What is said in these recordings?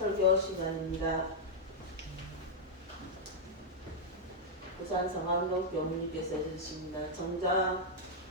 설교 시간입니다. 부산 성암동 교무님께서 해주십니다. 정장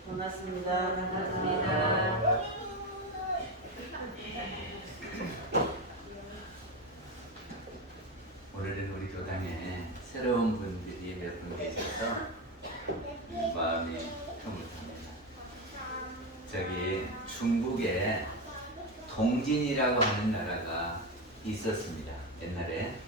반갑습니다. 반갑습니다. 오늘은 우리 교당에 새로운 분들이 몇 분 계셔서 마음이 흐뭇합니다. 저기 중국에 동진이라고 하는 나라가 있었습니다. 옛날에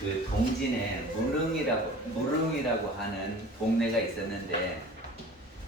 그 동진에 무릉이라고 하는 동네가 있었는데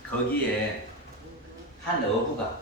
거기에 한 어부가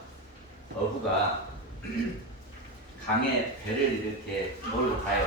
강에 배를 이렇게 몰고 가요.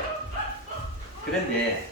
그런데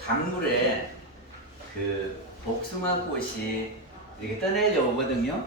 강물에 그 복숭아꽃이 이렇게 떠내려오거든요.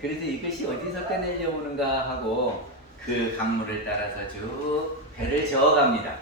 그래서 이것이 어디서 떠내려오는가 하고 그 강물을 따라서 쭉 배를 저어갑니다.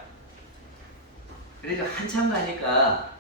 그래서 한참 가니까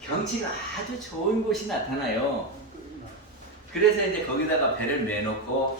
경치가 아주 좋은 곳이 나타나요. 그래서 이제 거기다가 배를 매놓고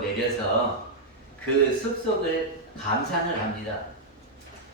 내려서 그 숲속을 감상을 합니다.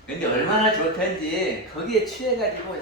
근데 얼마나 좋던지 거기에 취해가지고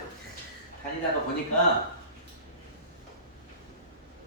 다니다가 보니까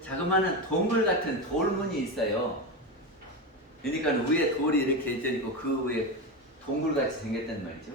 자그마한 동굴 같은 돌문이 있어요. 그러니까 위에 돌이 이렇게 있고 그 위에 동굴같이 생겼단 말이죠.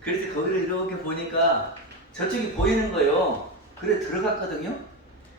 그래서 거기를 이렇게 보니까 저쪽이 보이는 거예요. 그래 들어갔거든요.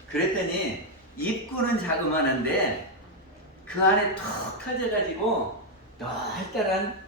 그랬더니 입구는 자그마한데 그 안에 턱 터져가지고 넓다란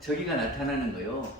저기가 나타나는 거예요.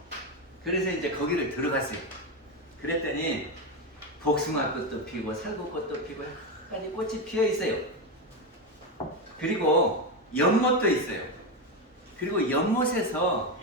그래서 이제 거기를 들어갔어요. 그랬더니 복숭아꽃도 피고 살구꽃도 피고 여러 가지 꽃이 피어 있어요. 그리고 연못도 있어요. 그리고 연못에서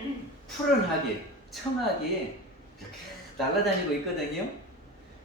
푸른 하기, 청하기 이렇게 날아다니고 있거든요.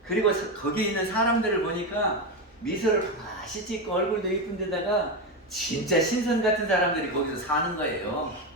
그리고 거기에 있는 사람들을 보니까 미소를 맛이 짓고 얼굴도 이쁜 데다가 진짜 신선 같은 사람들이 거기서 사는 거예요.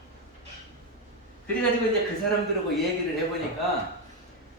그래가지고 이제 그 사람들하고 얘기를 해보니까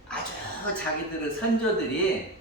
아주 자기들의 선조들이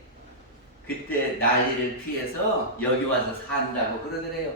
그때 난리를 피해서 여기 와서 산다고 그러더래요.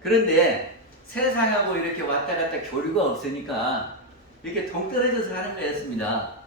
그런데 세상하고 이렇게 왔다 갔다 교류가 없으니까 이렇게 동떨어져서 사는 거였습니다.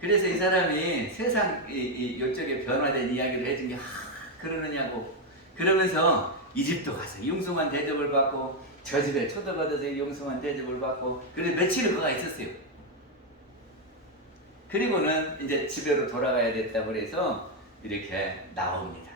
그래서 이 사람이 세상 이쪽에 변화된 이야기를 해준 게 그러느냐고 그러면서 이집트 가서 융숭한 대접을 받고 저 집에 초대받아서 융숭한 대접을 받고 그래서 며칠을 거기 있었어요. 그리고는 이제 집으로 돌아가야 됐다고 그래서 이렇게 나옵니다.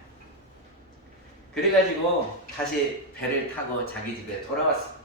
그래가지고 다시 배를 타고 자기 집에 돌아왔어요.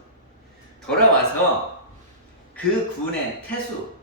돌아와서 그 군의 태수,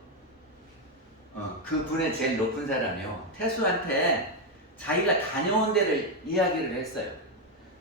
그 군의 제일 높은 사람이요. 태수한테 자기가 다녀온 데를 이야기를 했어요.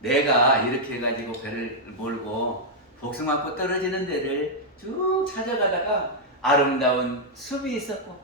내가 이렇게 해가지고 배를 몰고 복숭아꽃 떨어지는 데를 쭉 찾아가다가 아름다운 숲이 있었고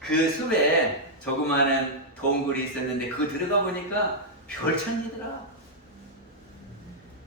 그 숲에 조그마한 동굴이 있었는데 그 들어가 보니까 별천지더라.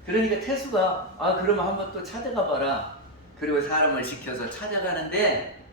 그러니까 태수가 그러면 한번 또 찾아가 봐라. 그리고 사람을 시켜서 찾아가는데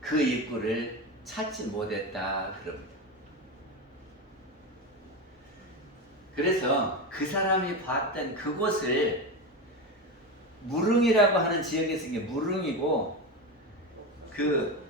그 입구를 찾지 못했다 그럽니다. 그래서 그 사람이 봤던 그곳을 무릉이라고 하는 지역에 쓴 게 무릉이고 그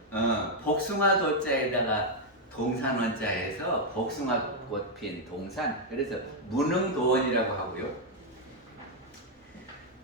복숭아 도자에다가 동산원자에서 복숭아꽃 핀 동산, 그래서 무릉도원이라고 하고요.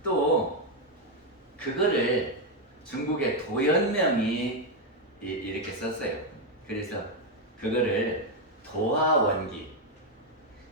또 그거를 중국의 도연명이 이렇게 썼어요. 그래서 그거를 도화원기.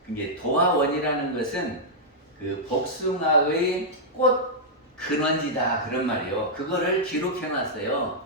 이게 도화원이라는 것은 그 복숭아의 꽃 근원지다 그런 말이에요. 그거를 기록해 놨어요.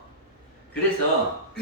그래서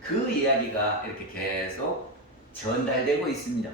그 이야기가 이렇게 계속 전달되고 있습니다.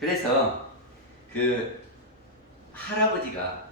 그래서 그 할아버지가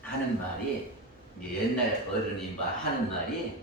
하는 말이, 옛날 어른이 하는 말이,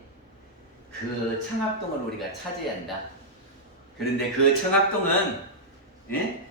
그 청합동을 우리가 찾아야 한다. 그런데 그 청합동은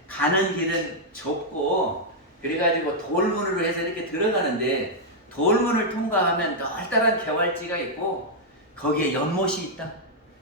가는 길은 좁고 그래가지고 돌문으로 해서 이렇게 들어가는데 돌문을 통과하면 널따란 개활지가 있고 거기에 연못이 있다.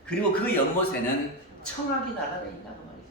그리고 그 연못에는 청학이 날아다닌다고 말이죠.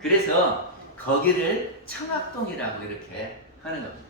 그래서 거기를 청학동이라고 이렇게 하는 겁니다.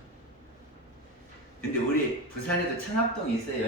근데 우리 부산에도 청학동이 있어요.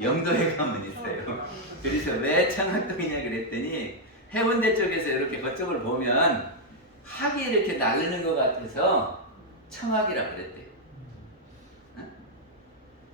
영도에 가면 있어요. 그래서 왜 청학동이냐 그랬더니 해운대 쪽에서 이렇게 그쪽을 보면 학이 이렇게 날리는 것 같아서 청학이라고 그랬대요.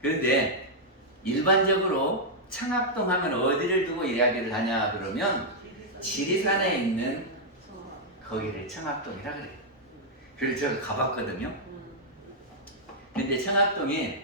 그런데 일반적으로 청학동 하면 어디를 두고 이야기를 하냐 그러면 지리산에 있는 거기를 청학동이라 그래요. 그래서 제가 가봤거든요. 근데 청학동이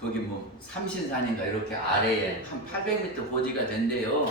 거기 뭐 삼신산인가 이렇게 아래에 한 800m 고지가 된대요.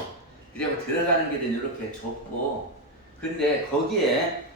그리고 들어가는 길은 이렇게 좁고, 근데 거기에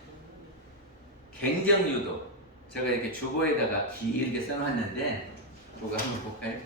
갱정유도, 제가 이렇게 주보에다가 길게 써놨는데 그거 한번 볼까요?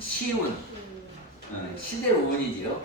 시운, 시대운이지요.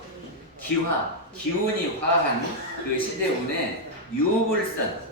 기운이 화한 그 시대운에 유불선,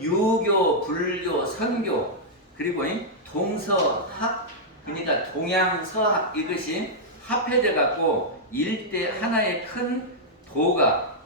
유교, 불교, 선교, 그리고 동서학, 그러니까 동양서학 이것이 합해져 갖고 일대 하나의 큰 도가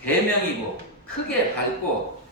대명이고 크게 밝고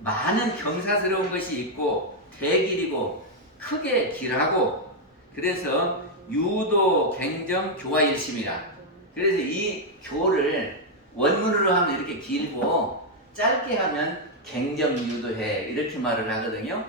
많은 경사스러운 것이 있고 대길이고 크게 길하고, 그래서 유도 갱정 교화일심이라. 그래서 이 교를 원문으로 하면 이렇게 길고 짧게 하면 갱정유도해 이렇게 말을 하거든요.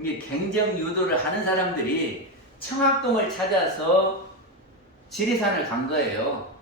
이게 갱정유도를 하는 사람들이 청학동을 찾아서 지리산을 간 거예요.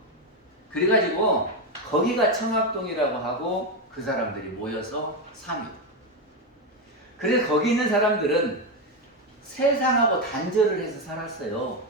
그래가지고 거기가 청학동이라고 하고 그 사람들이 모여서 삽니다. 그래서 거기 있는 사람들은 세상하고 단절을 해서 살았어요.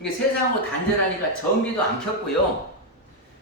이게 세상하고 단절하니까 전기도 안 켰고요.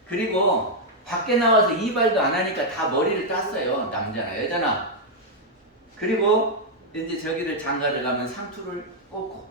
그리고 밖에 나와서 이발도 안 하니까 다 머리를 땄어요. 남자나 여자나. 그리고 이제 저기를 장가를 가면 상투를 꽂고.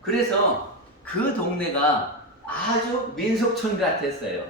그래서 그 동네가 아주 민속촌 같았어요.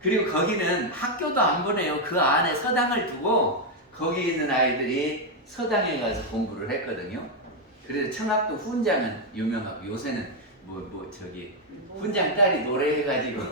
그리고 거기는 학교도 안 보내요. 그 안에 서당을 두고 거기 있는 아이들이 서당에 가서 공부를 했거든요. 그래서 청학동 훈장은 유명하고, 요새는 저기 훈장 딸이 노래해가지고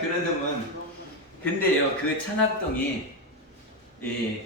그러더면, 근데요 그 청학동이 이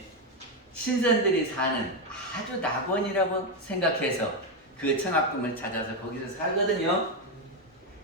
신선들이 사는 아주 낙원이라고 생각해서 그 청학동을 찾아서 거기서 살거든요.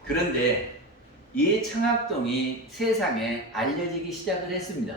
그런데 이 청학동이 세상에 알려지기 시작을 했습니다.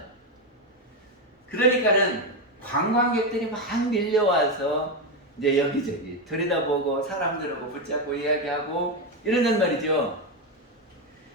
그러니까는 관광객들이 막 밀려와서 이제 여기저기 들여다보고 사람들하고 붙잡고 이야기하고 이런단 말이죠.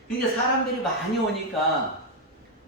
그러니까 사람들이 많이 오니까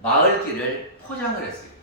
마을길을 포장을 했어요.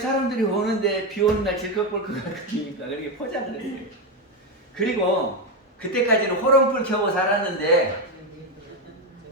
사람들이 오는데 비 오는 날 질컥벌컥 걸리니까 그렇게 포장을 했어요. 그리고 그때까지는 호롱불 켜고 살았는데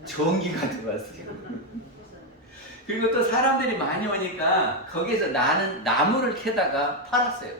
전기가 들어왔어요. 그리고 또 사람들이 많이 오니까 거기서 나는 나무를 캐다가 팔았어요.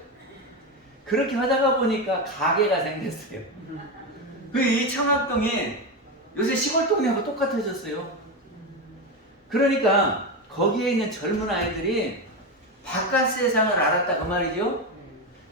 그렇게 하다가 보니까 가게가 생겼어요. 이 청학동이 요새 시골 동네하고 똑같아졌어요. 그러니까 거기에 있는 젊은 아이들이 바깥 세상을 알았다 그 말이죠.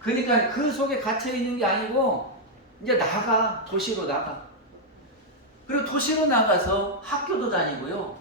그러니까 그 속에 갇혀 있는 게 아니고 이제 나가, 도시로 나가. 그리고 도시로 나가서 학교도 다니고요.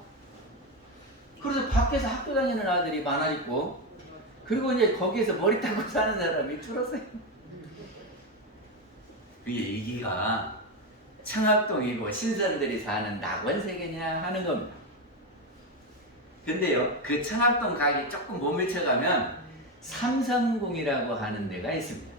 그래서 밖에서 학교 다니는 아들이 많아지고, 그리고 이제 거기에서 머리 타고 사는 사람이 줄었어요. 그게 여기가 청학동이고 신선들이 사는 낙원세계냐 하는 겁니다. 근데요, 그 청학동 가게 조금 못 미쳐가면 삼성궁이라고 하는 데가 있습니다.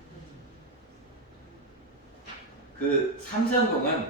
그 삼성궁은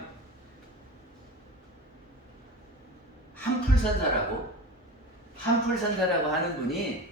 한풀선사라고 하는 분이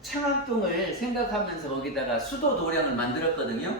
청학동을 생각하면서 거기다가 수도 도량을 만들었거든요.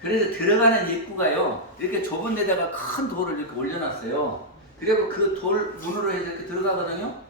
그래서 들어가는 입구가요, 이렇게 좁은 데다가 큰 돌을 이렇게 올려놨어요. 그리고 그 돌 문으로 해서 이렇게 들어가거든요.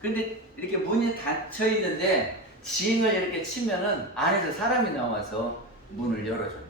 근데 이렇게 문이 닫혀 있는데 징을 이렇게 치면은 안에서 사람이 나와서 문을 열어줘요.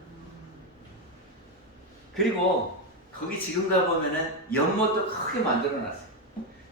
그리고 거기 지금 가보면은 연못도 크게 만들어 놨어요.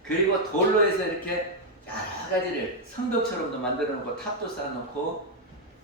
그리고 돌로 해서 이렇게 여러 가지를 성벽처럼도 만들어 놓고 탑도 쌓아놓고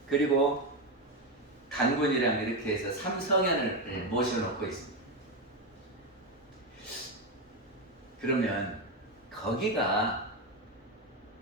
그리고 단군이랑 이렇게 해서 삼성현을 모셔놓고 있습니다. 그러면 거기가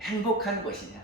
행복한 곳이냐?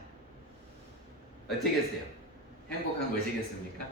어쩌겠어요? 행복한 곳이겠습니까?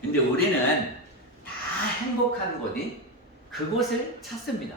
근데 우리는 다 행복한 곳이 그곳을 찾습니다.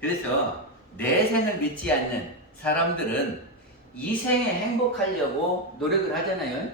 그래서 내 생을 믿지 않는 사람들은 이 생에 행복하려고 노력을 하잖아요.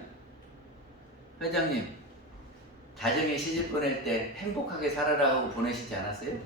회장님, 다정히 시집 보낼 때 행복하게 살아라고 보내시지 않았어요?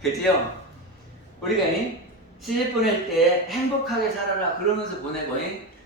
그죠? 우리가 시집 보낼 때 행복하게 살아라 그러면서 보내고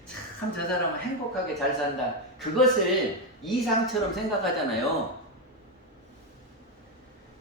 참 저 사람은 행복하게 잘 산다. 그것을 이상처럼 생각하잖아요.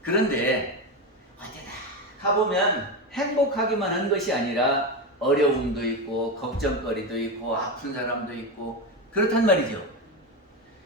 그런데 어디나 가보면 행복하기만 한 것이 아니라 어려움도 있고 걱정거리도 있고 아픈 사람도 있고 그렇단 말이죠.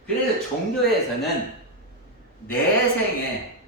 그래서 종교에서는 내 생에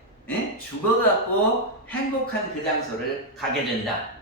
죽어갖고 행복한 그 장소를 가게 된다.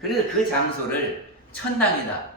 그래서 그 장소를 천당이다,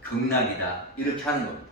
극락이다 이렇게 하는 겁니다.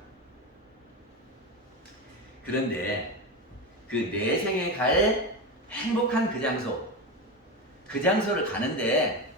그런데 그 내 생에 갈 행복한 그 장소를 가는데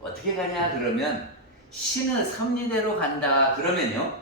어떻게 가냐 그러면 신의 섭리대로 간다 그러면요,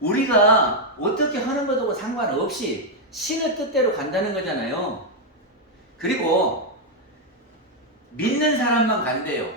우리가 어떻게 하는 것하고 상관없이 신의 뜻대로 간다는 거잖아요. 그리고 믿는 사람만 간대요.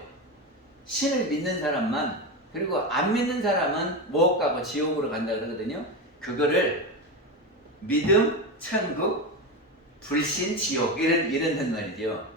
신을 믿는 사람만. 그리고 안 믿는 사람은 못 가고 지옥으로 간다 그러거든요. 그거를 믿음, 천국, 불신, 지옥 이런 말이죠.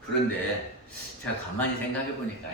그런데 제가 가만히 생각해 보니까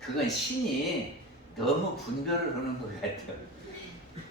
그건 신이 너무 분별을 하는 것 같아요.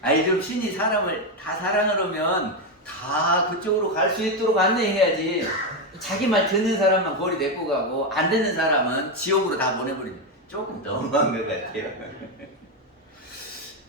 아니 좀 신이 사람을 다 사랑하려면 다 그쪽으로 갈 수 있도록 안내해야지. 자기 말 듣는 사람만 거리 데리고 가고 안 듣는 사람은 지옥으로 다 보내버리면 조금 너무한 것 같아요.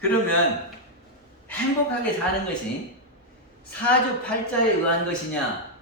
그러면 행복하게 사는 것이 사주팔자에 의한 것이냐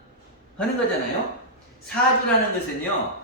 하는 거잖아요. 사주라는 것은요,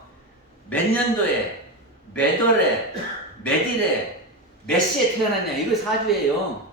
몇 년도에, 몇 월에, 몇 일에, 몇 시에 태어났냐 이거 사주예요.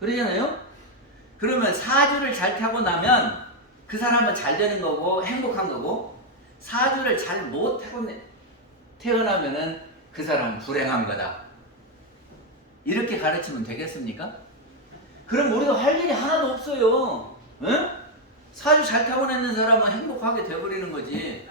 그러잖아요. 그러면 사주를 잘 타고 나면 그 사람은 잘 되는 거고 행복한 거고, 사주를 잘 못 타고 태어나면은 그 사람은 불행한 거다. 이렇게 가르치면 되겠습니까? 그럼 우리가 할 일이 하나도 없어요. 응? 사주 잘 타고나는 사람은 행복하게 돼버리는 거지.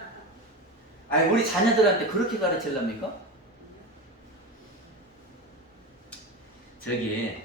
아니 우리 자녀들한테 그렇게 가르치려합니까? 저기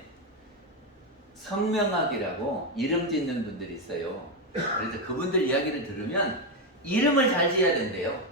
성명학이라고 이름 짓는 분들이 있어요. 그래서 그분들 이야기를 들으면 이름을 잘 지어야 된대요.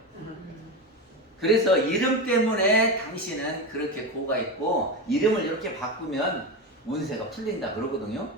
그래서 이름 때문에 당신은 그렇게 고가 있고 이름을 이렇게 바꾸면 운세가 풀린다 그러거든요.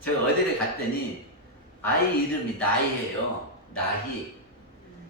제가 어디를 갔더니 아이 이름이 나이예요. 나희.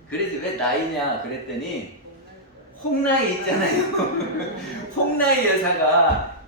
그래서 왜 나이냐 그랬더니 홍나이 있잖아요. 홍나이 여사가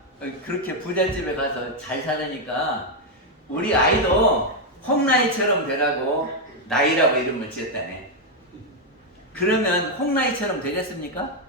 그렇게 부잣집에 가서 잘 살으니까 우리 아이도 홍나이처럼 되라고 나이라고 이름을 지었다네. 그러면 홍나이처럼 되겠습니까?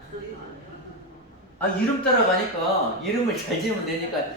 아, 이름 따라가니까 이름을 잘 지으면 되니까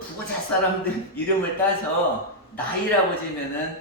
부자 사람들 이름을 따서 나이라고 지면은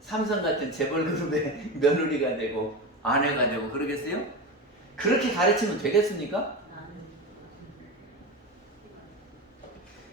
삼성 같은 재벌 그룹의 며느리가 되고 아내가 되고 그러겠어요? 그렇게 가르치면 되겠습니까?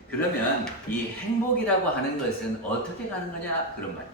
그러면 이 행복이라고 하는 것은 어떻게 가는 거냐 그런 말.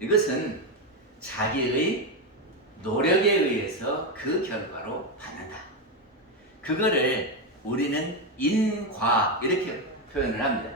이것은 자기의 노력에 의해서 그 결과로 받는다. 그거를 우리는 인과 이렇게 표현을 합니다.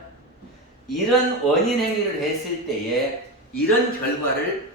이런 원인 행위를 했을 때에 이런 결과를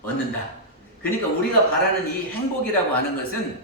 얻는다. 그러니까 우리가 바라는 이 행복이라고 하는 것은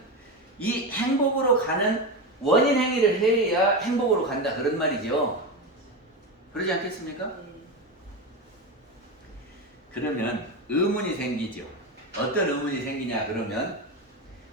이 행복으로 가는 원인 행위를 해야 행복으로 간다 그런 말이죠. 그러지 않겠습니까? 그러면 의문이 생기죠. 어떤 의문이 생기냐 그러면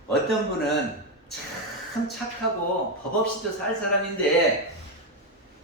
어떤 분은 참 착하고 법 없이도 살 사람인데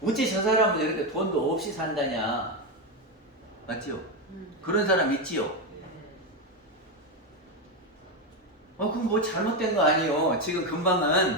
어찌 저 사람은 이렇게 돈도 없이 산다냐? 맞죠? 그런 사람 있지요? 그럼 뭐 잘못된 거 아니요. 지금 금방은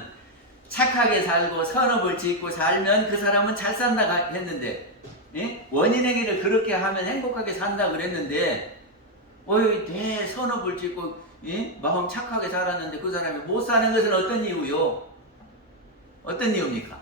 착하게 살고 선업을 짓고 살면 그 사람은 잘 산다 했는데, 예? 원인행위를 그렇게 하면 행복하게 산다 그랬는데, 내 선업을 짓고, 예? 마음 착하게 살았는데 그 사람이 못 사는 것은 어떤 이유요? 어떤 이유입니까?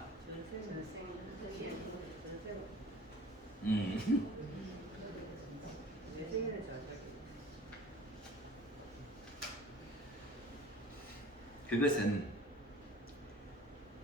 그것은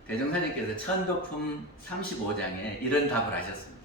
대종사님께서 천도품 35장에 이런 답을 하셨습니다.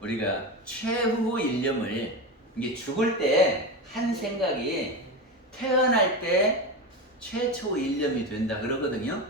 우리가 최후 일념을, 이게 죽을 때 한 생각이 태어날 때 최초 일념이 된다 그러거든요.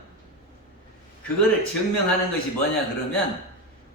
그거를 증명하는 것이 뭐냐 그러면,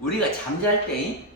우리가 잠잘 때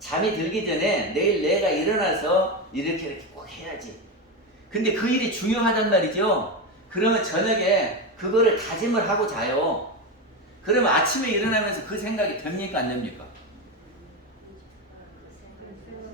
잠이 들기 전에 내일 내가 일어나서 이렇게 꼭 해야지. 근데 그 일이 중요하단 말이죠. 그러면 저녁에 그거를 다짐을 하고 자요. 그러면 아침에 일어나면서 그 생각이 됩니까 안 됩니까?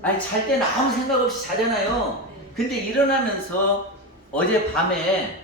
아니, 잘 때는 아무 생각 없이 자잖아요. 근데 일어나면서 어젯밤에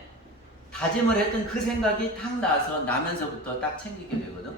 다짐을 했던 그 생각이 탁 나면서부터 딱 챙기게 되거든.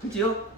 그죠?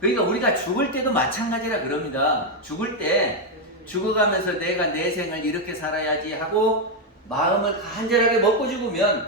그러니까 우리가 죽을 때도 마찬가지라 그럽니다. 죽을 때 죽어가면서 내가 내 생을 이렇게 살아야지 하고 마음을 간절하게 먹고 죽으면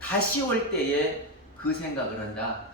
다시 올 때에 그 생각을 한다.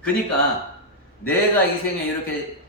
그러니까 내가 이 생에 이렇게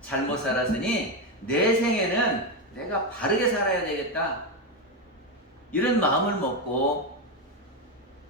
잘못 살았으니 내 생에는 내가 바르게 살아야 되겠다. 이런 마음을 먹고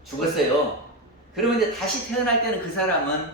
죽었어요. 그러면 이제 다시 태어날 때는 그 사람은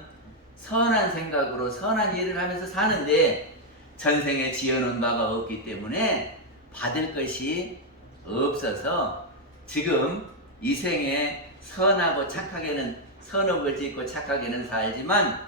선한 생각으로 선한 일을 하면서 사는데, 전생에 지어놓은 바가 없기 때문에 받을 것이 없어서 지금 이 생에 선하고 착하게는 선업을 짓고 착하게는 살지만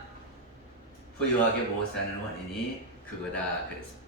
부유하게 못 사는 원인이 그거다 그랬습니다.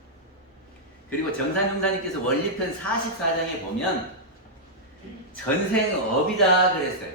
그리고 정산용사님께서 원리편 44장에 보면 전생업이다 그랬어요.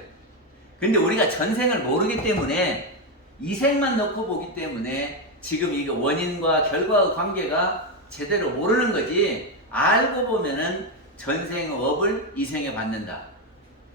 근데 우리가 전생을 모르기 때문에 이 생만 놓고 보기 때문에 지금 이거 원인과 결과의 관계가 제대로 모르는 거지, 알고 보면은 전생업을 이 생에 받는다,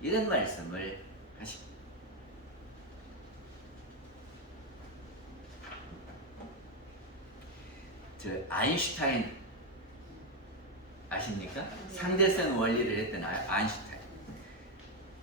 이런 말씀을 하십니다. 저 아인슈타인 아십니까? 상대성 원리를 했던 아인슈타인.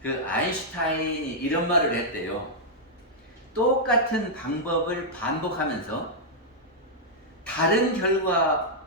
그 아인슈타인이 이런 말을 했대요. 똑같은 방법을 반복하면서 다른 결과가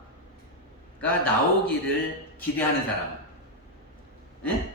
나오기를 기대하는 사람, 예?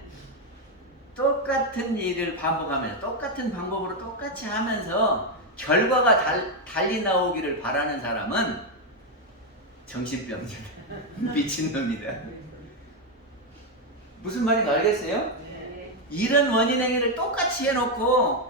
똑같은 일을 반복하면서 똑같은 방법으로 똑같이 하면서 결과가 달리 나오기를 바라는 사람은 정신병자다. 미친놈이다. 무슨 말인지 알겠어요? 이런 원인행위를 똑같이 해놓고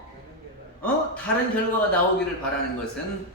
다른 결과가 나오기를 바라는 것은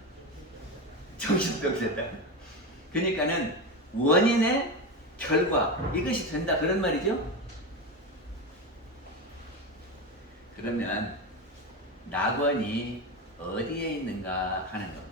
정신병자다. 그러니까는 원인의 결과, 이것이 된다 그런 말이죠. 그러면 낙원이 어디에 있는가 하는 겁니다.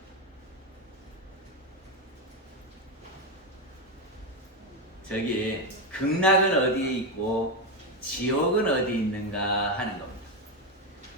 저기 극락은 어디에 있고 지옥은 어디 있는가 하는 겁니다.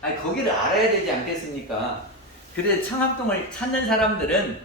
아니, 거기를 알아야 되지 않겠습니까? 그래서 청학동을 찾는 사람들은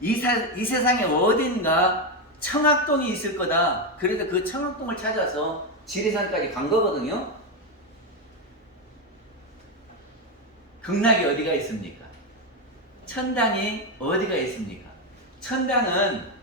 이 세상에 어딘가 청학동이 있을 거다. 그래서 그 청학동을 찾아서 지리산까지 간 거거든요. 극락이 어디가 있습니까? 천당이 어디가 있습니까? 천당은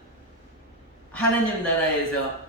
하나님 나라에서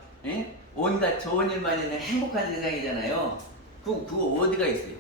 온갖 좋은 일만 있는 행복한 세상이잖아요. 그거 어디가 있어요?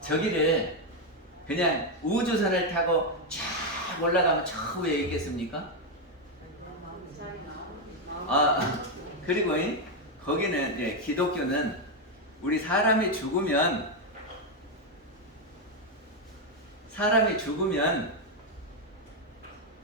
저기를 그냥 우주선을 타고 쫙 올라가면 저 위에 있겠습니까? 그리고 거기는 기독교는 우리 사람이 죽으면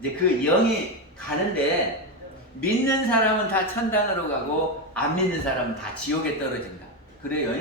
이제 그 영이 가는데, 믿는 사람은 다 천당으로 가고 안 믿는 사람은 다 지옥에 떨어진다. 그래요.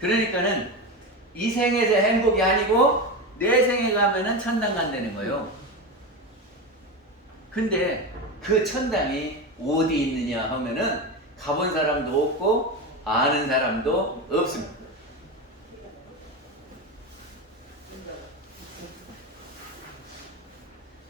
그러니까는 이 생에서 행복이 아니고 내 생에 가면은 천당 간다는 거예요. 근데 그 천당이 어디 있느냐 하면은 가본 사람도 없고 아는 사람도 없습니다.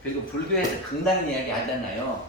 그리고 불교에서 극락 이야기 하잖아요.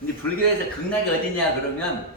근데 불교에서 극락이 어디냐 그러면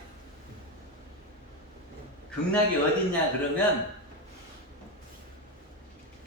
극락이 어디냐 그러면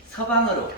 서방으로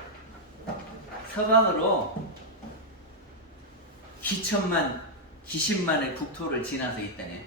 기천만의 국토를 지나서 있다네.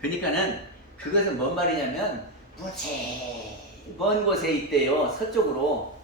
그러니까는 그것은 뭔 말이냐면 무지 먼 곳에 있대요. 서쪽으로.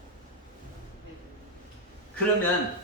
그러면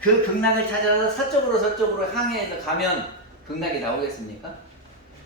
그 극락을 찾아서 서쪽으로 항해해서 가면 극락이 나오겠습니까?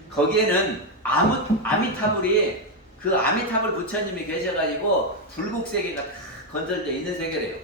거기에는 아미타불이 그 아미타불 부처님이 계셔가지고 불국세계가 다 건설되어 있는 세계래요.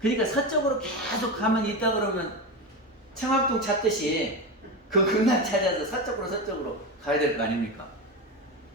그러니까 서쪽으로 계속 가면 있다 그러면 청학동 찾듯이 그 극락 찾아서 서쪽으로 가야 될 거 아닙니까?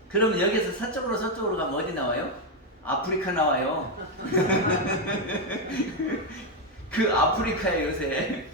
그러면 여기서 서쪽으로 가면 어디 나와요? 아프리카 나와요. 그 아프리카에 요새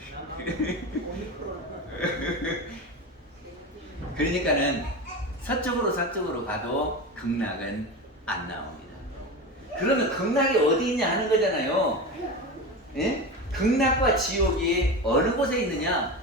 그러니까는 서쪽으로 가도 극락은 안 나옵니다. 그러면 극락이 어디 있냐 하는 거잖아요. 예? 극락과 지옥이 어느 곳에 있느냐?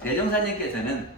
대종사님께서는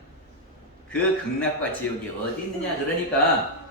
그 극락과 지옥이 어디 있느냐 그러니까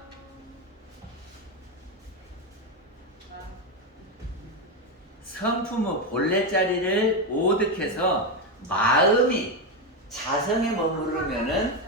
성품의 본래 자리를 오득해서 마음이 자성에 머무르면은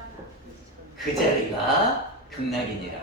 그 자리가 극락이니라.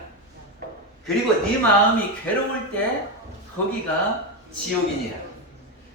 그리고 네 마음이 괴로울 때 거기가 지옥이니라.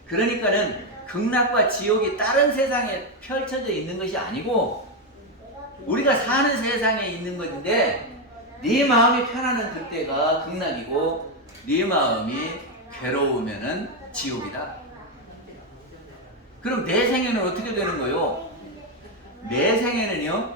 그러니까는 극락과 지옥이 다른 세상에 펼쳐져 있는 것이 아니고 우리가 사는 세상에 있는 것인데 네 마음이 편안한 그때가 극락이고 네 마음이 괴로우면은 지옥이다. 그럼 내 생에는 어떻게 되는 거요? 내 생에는요,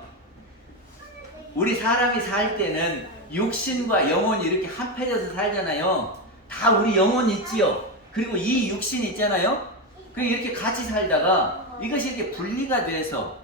우리 사람이 살 때는 육신과 영혼이 이렇게 합해져서 살잖아요. 다 우리 영혼이 있지요. 그리고 이 육신이 있잖아요. 이렇게 같이 살다가 이것이 이렇게 분리가 돼서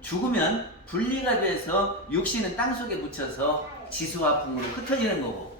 죽으면 분리가 돼서 육신은 땅속에 묻혀서 지수화풍으로 흩어지는 거고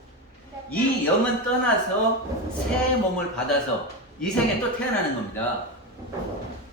이 영은 떠나서 새 몸을 받아서 이 생에 또 태어나는 겁니다.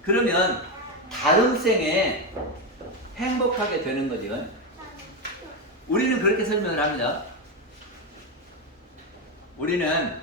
그러면 다음 생에 행복하게 되는 거죠. 우리는 그렇게 설명을 합니다. 우리는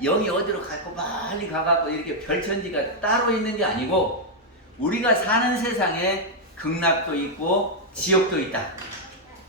영이 어디로 가고 멀리 가갖고 이렇게 별천지가 따로 있는 게 아니고 우리가 사는 세상에 극락도 있고 지옥도 있다.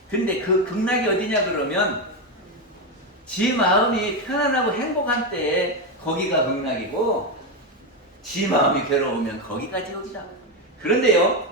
근데 그 극락이 어디냐 그러면 지 마음이 편안하고 행복한 때에 거기가 극락이고 지 마음이 괴로우면 거기가 지옥이다. 그런데요,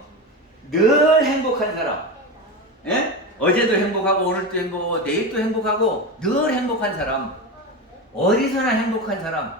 늘 행복한 사람, 예? 어제도 행복하고 오늘도 행복하고 내일도 행복하고 늘 행복한 사람, 어디서나 행복한 사람,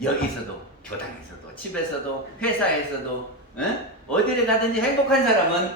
여기서도 교당에서도 집에서도 회사에서도 예? 어디를 가든지 행복한 사람은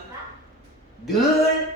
늘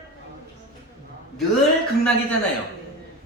극락이잖아요.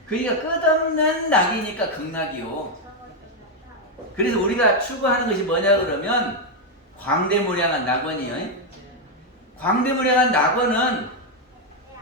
그러니까 끝없는 낙이니까 극락이요. 그래서 우리가 추구하는 것이 뭐냐 그러면 광대무량한 낙원이요. 광대무량한 낙원은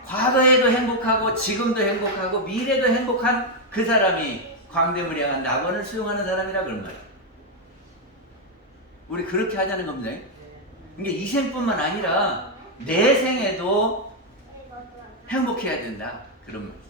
과거에도 행복하고 지금도 행복하고 미래도 행복한 그 사람이 광대무량한 낙원을 수용하는 사람이라 그런 말이에요. 우리 그렇게 하자는 겁니다. 그러니까 이 생뿐만 아니라 내 생에도 행복해야 된다. 그런 말이에요.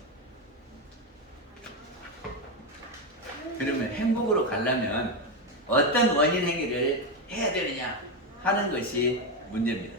그러면 행복으로 가려면 어떤 원인 행위를 해야 되느냐 하는 것이 문제입니다.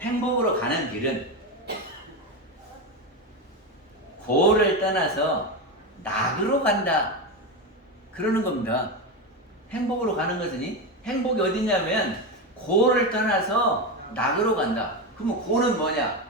행복으로 가는 길은 고를 떠나서 낙으로 간다. 그러는 겁니다. 행복으로 가는 것은 행복이 어디냐면 고를 떠나서 낙으로 간다. 그러면 고는 뭐냐?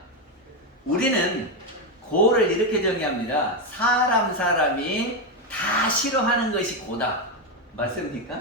우리는 고를 이렇게 정의합니다. 사람이 다 싫어하는 것이 고다. 맞습니까?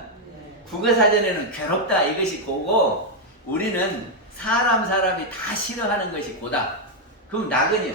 국어사전에는 괴롭다 이것이 고고 우리는 사람이 다 싫어하는 것이 고다. 그럼 낙은요?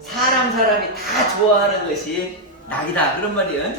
사람이 다 좋아하는 것이 낙이다. 그런 말이에요.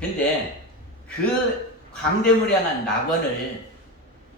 근데 그 광대무량한 낙원을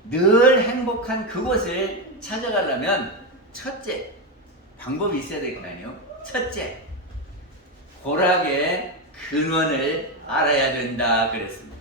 늘 행복한 그곳을 찾아가려면 첫째 방법이 있어야 되거든요. 첫째 고락의 근원을 알아야 된다 그랬습니다.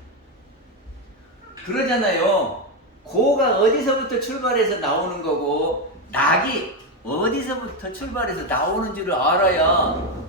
그러잖아요. 고가 어디서부터 출발해서 나오는 거고 낙이 어디서부터 출발해서 나오는 줄을 알아야,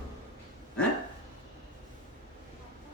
에?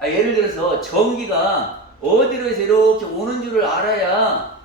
예를 들어서 전기가 어디로 해서 이렇게 오는 줄을 알아야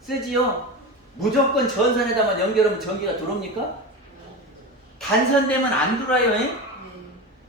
쓰지요. 무조건 전선에다만 연결하면 전기가 들어옵니까? 단선되면 안 들어와요.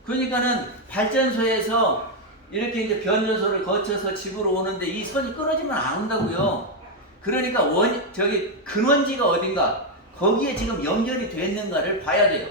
그러니까는 발전소에서 이렇게 이제 변전소를 거쳐서 집으로 오는데 이 선이 끊어지면 안 온다고요. 그러니까 저기 근원지가 어딘가 거기에 지금 연결이 됐는가를 봐야 돼요.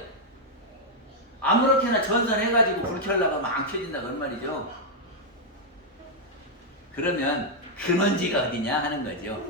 아무렇게나 전선해가지고 불 켜려고 하면 안 켜진다 그런 말이죠. 그러면 근원지가 어디냐 하는 거죠.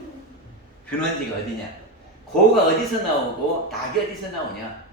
근원지가 어디냐. 고가 어디서 나오고 낙이 어디서 나오냐.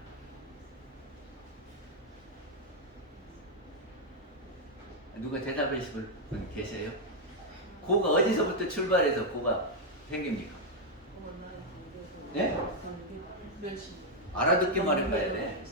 누가 대답해 주실 분 계세요? 고가 어디서부터 출발해서 고가 생깁니까? 네? 알아듣게 말해봐야 돼.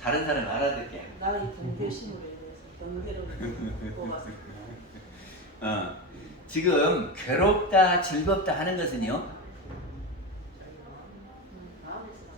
다른 사람 알아듣게. 나의 경계심으로 인해서 경계를 뽑아서. 지금 괴롭다 즐겁다 하는 것은요.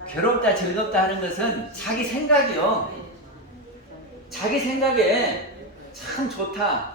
괴롭다 즐겁다 하는 것은 자기 생각이요. 자기 생각에 참 좋다,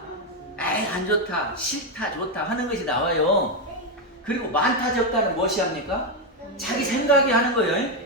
에이 안 좋다, 싫다, 좋다 하는 것이 나와요. 그리고 많다 적다는 무엇이 합니까? 자기 생각이 하는 거예요.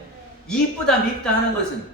이쁘다 밉다 하는 것은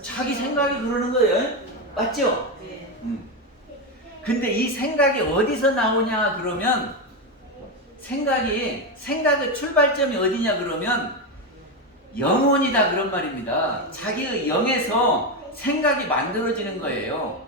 자기 생각이 그러는 거예요. 맞죠? 근데 이 생각이 어디서 나오냐 그러면 생각의 출발점이 어디냐 그러면 영혼이다 그런 말입니다. 자기의 영에서 생각이 만들어지는 거예요.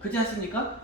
그렇지 않습니까?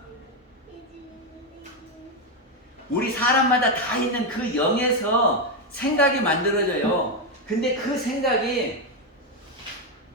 우리 사람마다 다 있는 그 영에서 생각이 만들어져요. 근데 그 생각이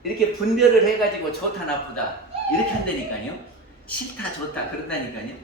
이렇게 분별을 해가지고 좋다 나쁘다 이렇게 한다니까요. 싫다 좋다 그런다니까요.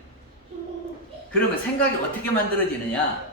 그러면 생각이 어떻게 만들어지느냐.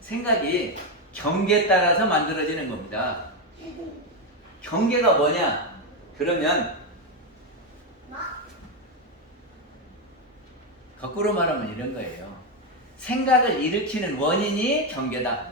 생각이 경계에 따라서 만들어지는 겁니다. 경계가 뭐냐 그러면 거꾸로 말하면 이런 거예요. 생각을 일으키는 원인이 경계다.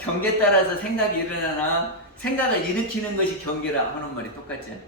경계에 따라서 생각이 일어나나 생각을 일으키는 것이 경계라 하는 말이 똑같지.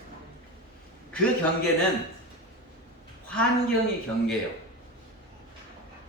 그 경계는 환경이 경계예요.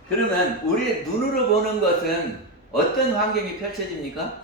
그러면 우리 눈으로 보는 것은 어떤 환경이 펼쳐집니까?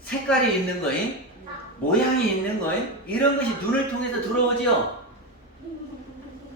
색깔이 있는 거임, 모양이 있는 거임, 이런 것이 눈을 통해서 들어오죠.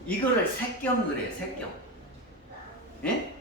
이거를 색경 그래요. 색경. 예?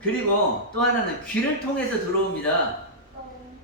그리고 또 하나는 귀를 통해서 들어옵니다.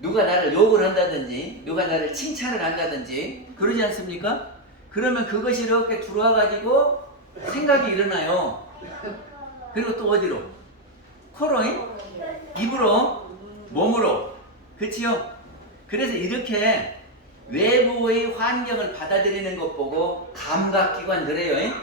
누가 나를 욕을 한다든지 누가 나를 칭찬을 한다든지 그러지 않습니까? 그러면 그것이 이렇게 들어와 가지고 생각이 일어나요. 그리고 또 어디로? 코로, 입으로, 몸으로. 그치요? 그래서 이렇게 외부의 환경을 받아들이는 것 보고 감각기관 그래요.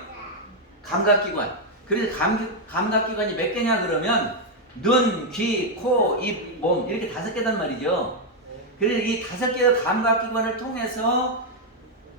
감각기관. 그래서 감각기관이 몇 개냐 그러면 눈, 귀, 코, 입, 몸 이렇게 5개단 말이죠. 그래서 이 5개의 감각기관을 통해서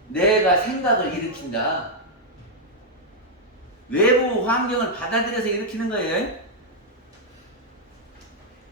내가 생각을 일으킨다. 외부 환경을 받아들여서 일으키는 거예요.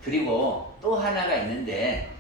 그리고 또 하나가 있는데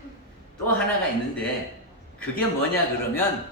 그게 뭐냐 그러면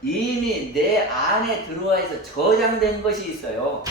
이미 내 안에 들어와서 저장된 것이 있어요.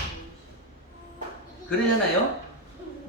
그러잖아요.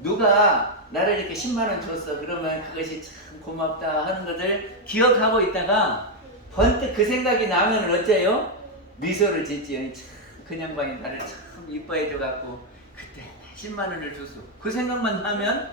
누가 나를 이렇게 10만 원 줬어. 그러면 그것이 참 고맙다 하는 것을 기억하고 있다가 번뜩 그 생각이 나면 어째요? 미소를 짓지요. 참 그 양반이 나를 참 이뻐해 줘갖고 그때 10만 원을 줬어. 그 생각만 하면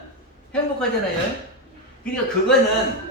행복하잖아요. 그러니까 그거는